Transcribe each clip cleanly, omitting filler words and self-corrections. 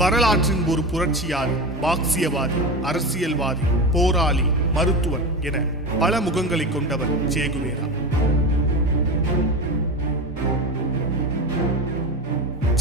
வரலாற்றின் ஒரு புரட்சியாளி, மார்க்சியவாதி, அரசியல்வாதி, போராளி, மருத்துவர் என பல முகங்களை கொண்டவர் சே குவேரா.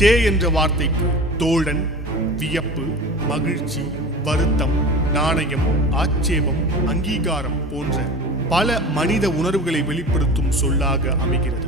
சே என்ற வார்த்தைக்கு தோழன், வியப்பு, மகிழ்ச்சி, வருத்தம், நாணயம், ஆட்சேபம், அங்கீகாரம் போன்ற பல மனித உணர்வுகளை வெளிப்படுத்தும் சொல்லாக அமைகிறது.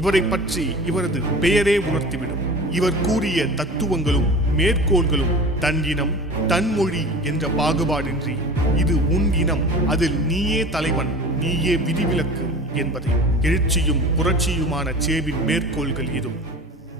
இவரை பற்றி இவரது பெயரே உணர்த்திவிடும். இவர் கூறிய தத்துவங்களும் மேற்கோள்களும் தன் இனம், தன் மொழி என்ற பாகுபாடின்றி இது உன் இனம், அதில் நீயே தலைவன், நீயே விதிவிலக்கு என்பதை எழுச்சியும் புரட்சியுமான சேவின் மேற்கோள்கள் இது.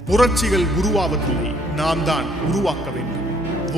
புரட்சிகள் உருவாவதில்லை, நாம் தான் உருவாக்க வேண்டும்.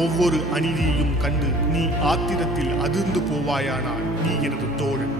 ஒவ்வொரு அநீதியையும் கண்டு நீ ஆத்திரத்தில் அதிர்ந்து போவாயானால் நீ எனது தோழன்.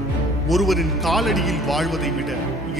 ஒருவரின் காலடியில் வாழ்வதை விட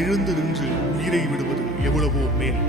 எழுந்து நின்று உயிரை விடுவது எவ்வளவோ மேல்.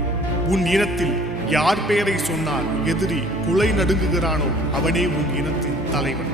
உன் இனத்தில் யார் பெயரை சொன்னால் எதிரி குலை நடுங்குகிறானோ அவனே உன் இனத்தின் தலைவன்.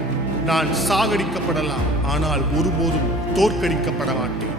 நான் சாகடிக்கப்படலாம், ஆனால் ஒருபோதும் தோற்கடிக்கப்பட மாட்டேன்.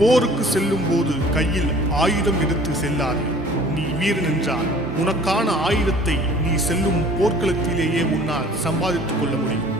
போருக்கு செல்லும் போது கையில் ஆயுதம் எடுத்து செல்லாதே. நீ வீரன் என்றால் உனக்கான ஆயுதத்தை நீ செல்லும் போர்க்களத்திலேயே உன்னால் சம்பாதித்துக் கொள்ள முடியும்.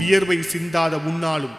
வியர்வை சிந்தாத உன்னாலும்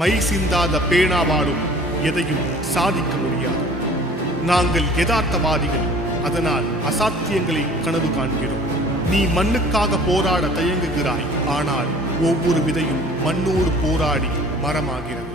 மை சிந்தாத பேனாவாலும் எதையும் சாதிக்க முடியாது. நாங்கள் யதார்த்தவாதிகள், அதனால் அசாத்தியங்களை கனவு காண்கிறோம். நீ மண்ணுக்காக போராட தயங்குகிறாய், ஆனால் ஒவ்வொரு விதையும் மண்ணோடு போராடி மரமாகிறது.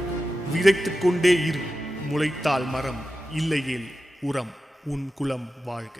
விதைத்துக் கொண்டே இரு, முளைத்தால் மரம், இல்லையேல் உரம். உன் குலம் வாழ்க.